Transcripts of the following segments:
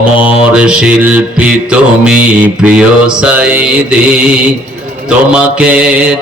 অমর শিল্পী তুমি প্রিয় সাইদি, তোমাকে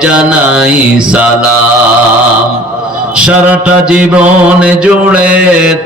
জানাই সালাম। সারাটা জীবন জুড়ে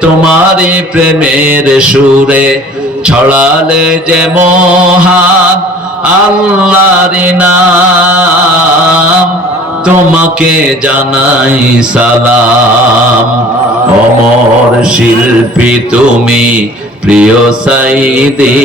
তোমারই প্রেমের সুরে ছড়ালে যে মহান আল্লাহর নাম, তোমাকে জানাই সালাম। অমর শিল্পী তুমি প্রিয় সাইদি,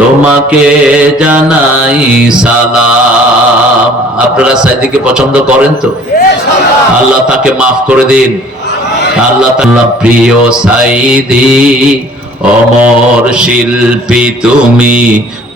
তোমাকে জানাই সালাম। আপনারা সাইদিকে পছন্দ করেন তো? আল্লাহ তাকে মাফ করে দিন। আল্লাহ তাআলা প্রিয় সাইদি, অমর শিল্পী তুমি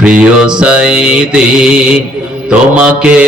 প্রিয় সাইদি, তোমাকে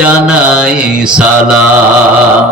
জানাই সালাম।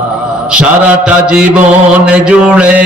সারাটা জীবন জুড়ে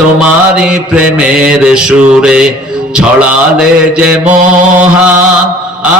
তোমারই প্রেমের সুরে ছড়ালে যে মহান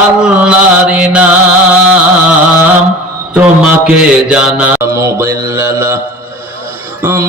আল্লাহর নাম, তোমাকে জানা মুদিল্লালা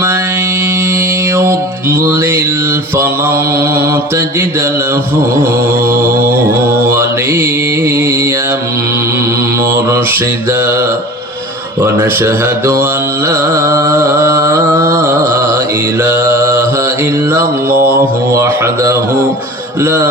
মান ইউদ্লিল ফামান তাজিদ লাহু ওয়ালিয়াম মুরশিদা। ونشهد أن لا إله إلا الله وحده لا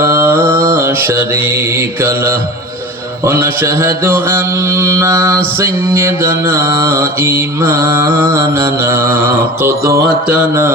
شريك له، ونشهد أن سيدنا إمامنا قدوتنا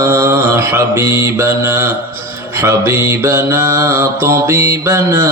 حبيبنا طبيبنا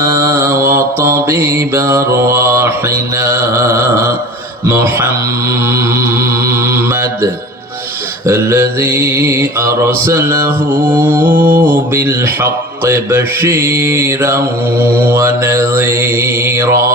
وطبيب أرواحنا محمد الذي أرسله بالحق بشيرا ونذيرا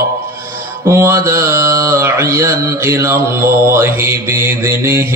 وداعيا إلى الله بإذنه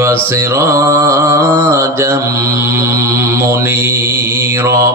وسراجا منيرا.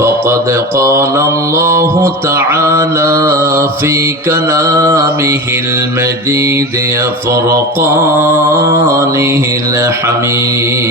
فقد قال الله تعالى في كلامه المجيد فرقانه الحميد: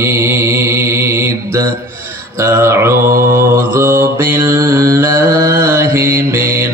أعوذ بالله من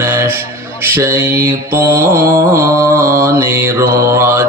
الشيطان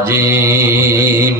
الرجيم.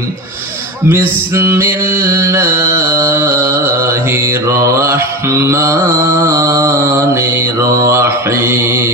بسم الله الرحمن الرحيم.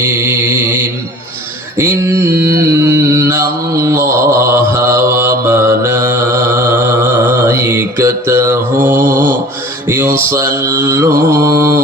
إن الله وملائكته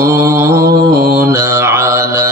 يصلون على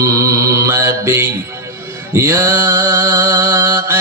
النبي يا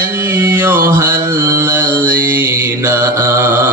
أيها الذين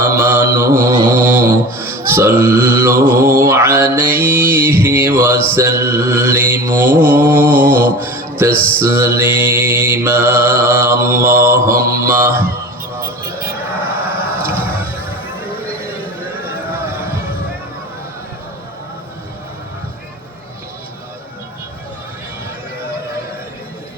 آمنوا صلوا عليه وسلموا تسليما. اللهم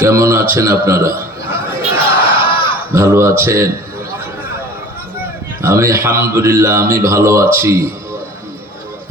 কেমন আছেন আপনারা? ভালো আছেন? আমি আলহামদুলিল্লাহ আমি ভালো আছি।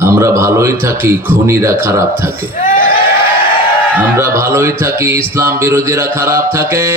আমরা ভালোই থাকি, খুনিরা খারাপ থাকে। আমরা ভালোই থাকি, ইসলাম বিরোধীরা খারাপ থাকে।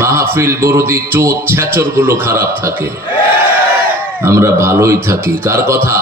মাহফিল বিরোধী চোর ছেচর গুলো খারাপ থাকে। আমরা ভালোই থাকি। কার কথা?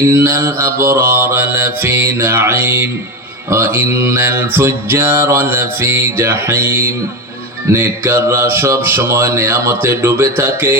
ইন্নাল আবরারা লাফি নাঈম ইন্নাল ফুজ্জারা লাফি জাহিম। নেককাররা সব সময় নিয়ামতে ডুবে থাকে,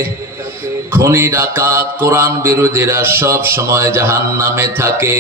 খুনি ডাকাত কোরআন বিরোধীরা সব সময় জাহান্নামে থাকে।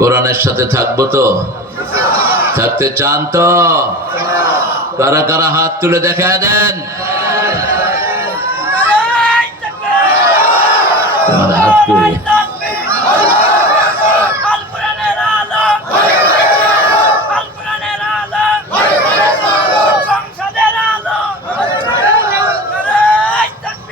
কোরআনের সাথে থাকবো তো? থাকতে চান তো? কারা কারা হাত তুলে দেখা দেন? হাত তুলে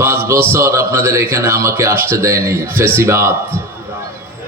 5 বছর আপনাদের এখানে আমাকে আসতে দেয়নি ফেসিবাদ,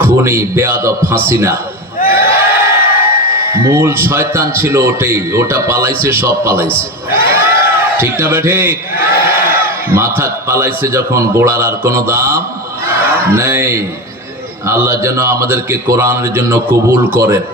খুনি বেয়াদব হাসিনা। মূল শয়তান ছিল ওটাই, ওটা পালাইছে, সব পালাইছে। ঠিক না বেঠিক? মাথা পালাইছে যখন, গোড়ার আর কোনো দাম নেই। আল্লাহ যেন আমাদেরকে কোরআনের জন্য কবুল করেন,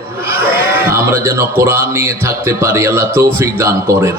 আমরা যেন কোরআন নিয়ে থাকতে পারি, আল্লাহ তৌফিক দান করেন।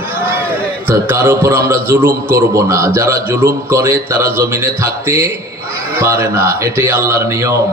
কারো উপর আমরা জুলুম করব না, যারা জুলুম করে তারা জমিনে থাকতে পারে না, এটাই আল্লাহর নিয়ম।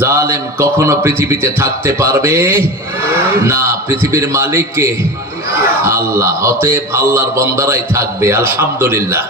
জালেম কখনো পৃথিবীতে থাকতে পারবে না। পৃথিবীর মালিক কে? আল্লাহ। অতএব আল্লাহর বান্দারাই থাকবে। আলহামদুলিল্লাহ।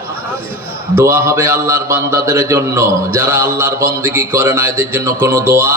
দোয়া হবে আল্লাহর বান্দাদের জন্য, যারা আল্লাহর বন্দেগী করে না এদের জন্য কোনো দোয়া।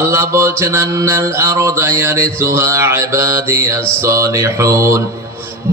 আল্লাহ বলছেন আন্নাল আরদা ইয়ারিসুহা ইবাদিয়াস সালিহুন,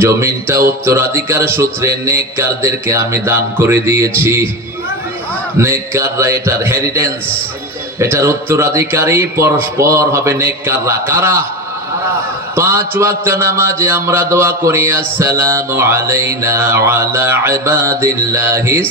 জমিনটা উত্তরাধিকার সূত্রে নেককারদেরকে আমি দান করে দিয়েছি। নেককাররা এটার হেরিটেন্স, এটার উত্তরাধিকারী পরস্পর হবে নেককাররা। কারা? 5 ওয়াক্ত নামাজে আমরা দোয়া করি আসসালামু আলাইনা ওয়া আলা ইবাদিল্লাহিস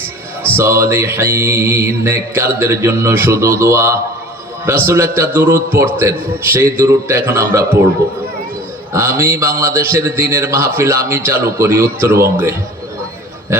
সালিহিন। নেককারদের জন্য শুধু দোয়া। রাসূল একটা দুরূদ পড়তেন, সেই দুরূদটা এখন আমরা পড়ব। আমি বাংলাদেশের দিনের মাহফিল আমি চালু করি উত্তরবঙ্গে,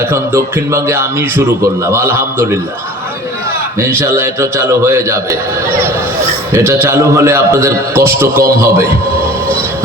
এখন দক্ষিণবঙ্গে আমি শুরু করলাম। আলহামদুলিল্লাহ, ইনশাআল্লাহ এটা চালু হয়ে যাবে। এটা চালু হলে আপনাদের কষ্ট কম হবে,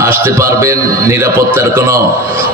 আসতে পারবেন, নিরাপত্তার কোনো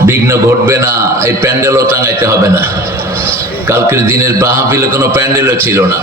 বিঘ্ন ঘটবে না। এই প্যান্ডেলও টাঙাইতে হবে না। কালকের দিনের মাহফিলে কোনো প্যান্ডেলও ছিল না,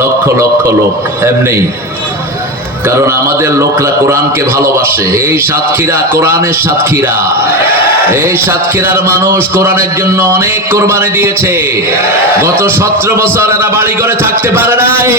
লক্ষ লক্ষ লোক এমনি। কারণ আমাদের লোকরা কোরআনকে ভালোবাসে। এই সাতক্ষীরা কোরআনের সাতক্ষীরা। এই সাতক্ষীরার মানুষ কোরআনের জন্য অনেক কোরবানি দিয়েছে। গত 17 বছর এরা বাড়ি করে থাকতে পারে নাই,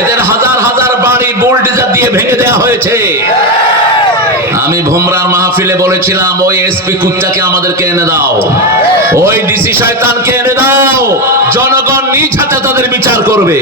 এদের হাজার হাজার বাড়ি বুলডোজার দিয়ে ভেঙে দেওয়া হয়েছে। আমি ভোমরার মাহফিলে বলেছিলাম, ওই এসপি কুত্তাকে আমাদেরকে এনে দাও, ওই ডিসি শয়তানকে এনে দাও, জনগণ নিজ হাতে তাদের বিচার করবে।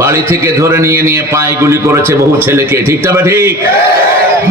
বাড়ি থেকে ধরে নিয়ে নিয়ে পায়ে গুলি করেছে বহু ছেলেকে। ঠিক না ঠিক?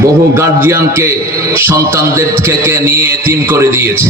বহু গার্জিয়ানকে সন্তানদের থেকে নিয়ে এতিম করে দিয়েছে।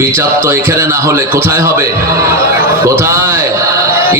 বিচার তো এখানে না হলে কোথায় হবে? কোথায়?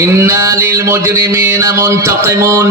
ইন্না লিল মুজরিমিনা মুনতাকিমুন,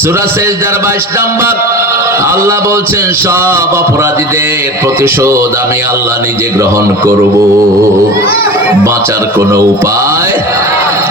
সূরা সিজদার 22 নম্বর। আল্লাহ বলছেন সব অপরাধীদের প্রতিশোধ আমি আল্লাহ নিজে গ্রহণ করব, বাঁচার কোনো উপায়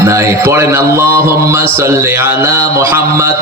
নাই। পড়েন আল্লাহুম্মা সাল্লি আলা মুহাম্মাদ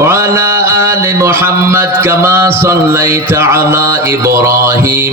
ওয়া আলা আলি মুহাম্মাদ কামা সাল্লাইতা আলা ইব্রাহিম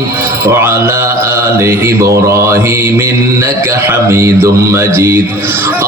ওয়া আলা আলি ইব্রাহিম ইন্নাকা হামিদুম মাজিদ।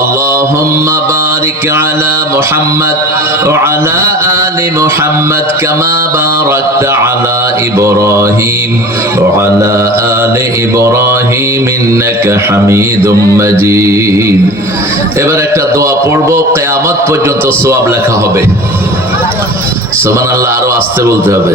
আল্লাহুম্মা বারিক আলা মুহাম্মাদ ওয়া আলা আলি মুহাম্মাদ কামা বারাকতা আলা ইব্রাহিম ওয়া আলা আলি ইব্রাহিম ইন্নাকা হামিদুম মাজিদ। এবার একটা দোয়া পড়বো, কিয়ামত পর্যন্ত সওয়াব লেখা হবে। সুবহানাল্লাহ। আরো আস্তে বলতে হবে,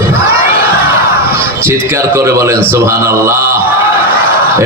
চিৎকার করে বলেন সুবহানাল্লাহ।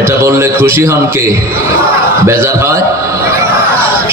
এটা বললে খুশি হন কে? বেজার হয়?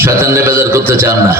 শয়তানরে বেজার করতে চান না?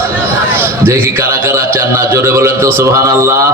দেখি কারা কারা চান না, জোরে বলেন তো সুবহানাল্লাহ।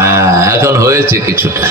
হ্যাঁ, এখন হয়েছে কিছুটা।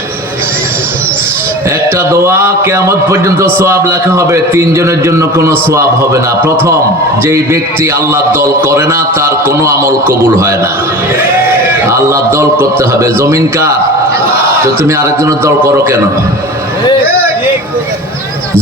একটা দোয়া কিয়ামত পর্যন্ত সওয়াব লেখা হবে। 3 জনের জন্য কোনো সওয়াব হবে না। প্রথম, যেই ব্যক্তি আল্লাহর দল করে না তার কোনো আমল কবুল হয় না। আল্লাহর দল করতে হবে। জমিন কার? তো তুমি আরেকজনের দল করো কেন?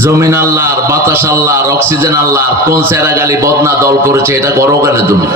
জমিন আল্লাহর, বাতাস আল্লাহর, অক্সিজেন আল্লাহর। কোন সেরাগালি বদনা দল করেছে, এটা করো কেন তুমি?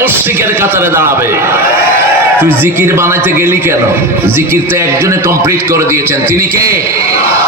মুশরিকের কাতারে দাঁড়াবে। তুই জিকির বানাইতে গেলি কেন? জিকির তো একজনে কমপ্লিট করে দিয়েছেন। তিনি কে?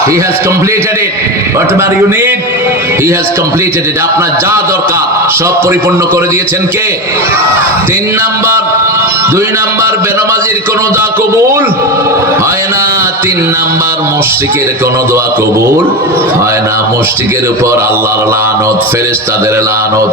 He has completed it. Whatever you need, he has completed it. আপনার যা দরকার সব পরিপূর্ণ করে দিয়েছেন কে? 3 নাম্বার। 2 নাম্বার, বেনামাজির কোনো দোয়া কবুল হয় না। 3 নাম্বার, মুশরিকের কোনো দোয়া কবুল হয় না। মুশরিকের উপর আল্লাহর লানত, ফেরেশতাদের লানত,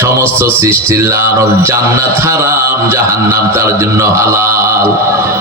সমস্ত সৃষ্টির লানত। জান্নাত হারাম, জাহান্নাম তার জন্য হালাল।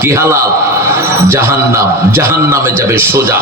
কি হালাল? জাহান্নাম। জাহান্নামে যাবে সোজা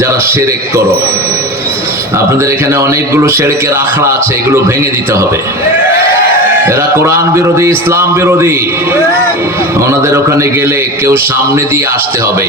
যারা শিরক করো। আপনাদের এখানে অনেকগুলো শিরকের আখড়া আছে, এগুলো ভেঙে দিতে হবে। এরা কোরআন বিরোধী, ইসলাম বিরোধী। ওনাদের ওখানে গেলে কেউ সামনে দিয়ে আসতে হবে,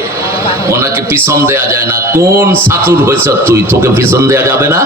ওনাকে পিছন দেয়া যায় না। কোন সাতুর হয়েছ তুই, তোকে পিছন দেয়া যাবে না।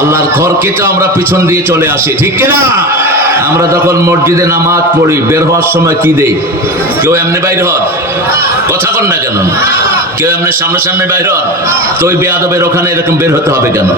আল্লাহর ঘরকে তো আমরা পিছন দিয়ে চলে আসি, ঠিক কিনা? আমরা তখন মসজিদে নামাজ পড়ি, বের হওয়ার সময় কি দেই? কেউ এমনি বাইর হন, কথা কন না কেন? কেউ এমনি সামনে বাইর হন, তো ওই বেয়াদবের ওখানে এরকম বের হতে হবে কেন?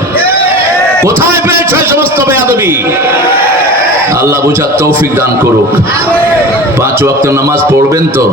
কোথায় পেয়েছে সমস্ত বেয়াদবি? আল্লাহ বুঝার তৌফিক দান করুক। 5 ওয়াক্ত নামাজ পড়বেন তো?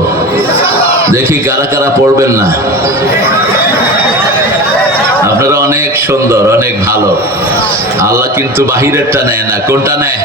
দেখি কারা কারা পড়বেন না। আপনারা অনেক সুন্দর, অনেক ভালো। আল্লাহ কিন্তু বাহিরেরটা নেয় না। কোনটা নেয়?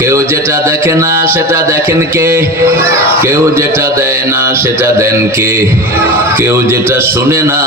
কেউ যেটা দেখে না সেটা দেখেন কে? কেউ যেটা দেয় না সেটা দেন কে? কেউ যেটা শুনে না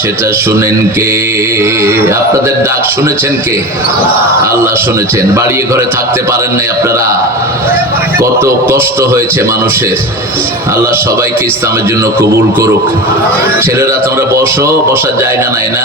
সেটা শুনেন কে? আপনাদের ডাক শুনেছেন কে? আল্লাহ শুনেছেন। বাড়িয়ে ঘরে থাকতে পারেন নাই আপনারা, কত কষ্ট হয়েছে মানুষের। আল্লাহ সবাইকে ইসলামের জন্য কবুল করুক। ছেলেরা তোমরা বসো, বসার জায়গা নাই না?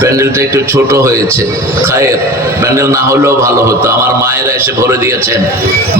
প্যান্ডেলটা একটু ছোট হয়েছে, খায়ের প্যান্ডেল না হলেও ভালো হতো। আমার মায়েরা এসে ভরে দিয়েছেন,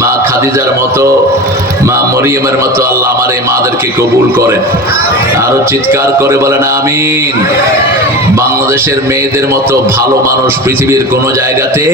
মা খাদিজার মতো, মা মরিয়মের মতো আল্লাহ আমার এই মাদেরকে কবুল করেন। আরো চিৎকার করে বলেন আমিন। বাংলাদেশের মেয়েদের মতো ভালো মানুষ পৃথিবীর কোনো জায়গাতে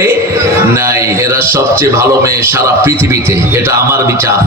নাই। এরা সবচেয়ে ভালো মেয়ে সারা পৃথিবীতে, এটা আমার বিচার।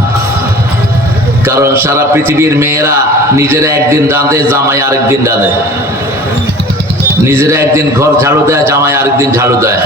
কারণ সারা পৃথিবীর মেয়েরা নিজেরা একদিন রাঁধে, জামাই আরেকদিন রাঁধে। নিজেরা একদিন ঘর ঝাড়ু দেয়, জামাই আরেকদিন ঝাড়ু দেয়।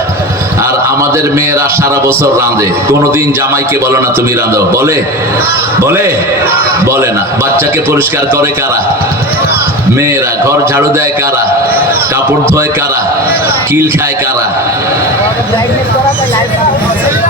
আর আমাদের মেয়েরা সারা বছর রাঁধে, কোনোদিন জামাইকে বলে না তুমি রাঁধো। বলে? বলে? বলে না। বাচ্চাকে পরিষ্কার করে কারা? মেয়েরা। ঘর ঝাড়ু দেয় কারা? কাপড় ধোয় কারা? কিল খায় কারা?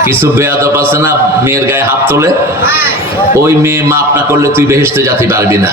কিছু বেয়াদব আছে না, মেয়ের গায়ে হাত তোলে। ওই মেয়ে মাপ না করলে তুই বেহেশতে যেতে পারবি না।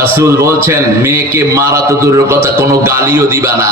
রাসূল বলছেন মেয়েকে মারা তো দূরের কথা, কোনো গালিও দিবা না।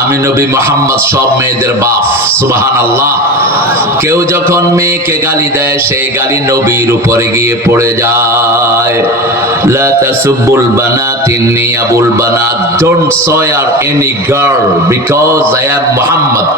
আমি নবী মুহাম্মদ সব মেয়েদের বাপ। সুবহানাল্লাহ। কেউ যখন মেয়েকে গালি দেয়, সেই গালি নবীর উপরে গিয়ে পড়ে যায়। লা তাসুব্বুল বানাত ইন্নী Abul বানাত। Don't swear any girl because I am Muhammad,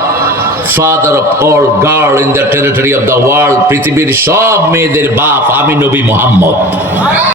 father of all girl in the territory of the world. পৃথিবীর সব মেয়েদের বাপ আমি নবী মুহাম্মদ।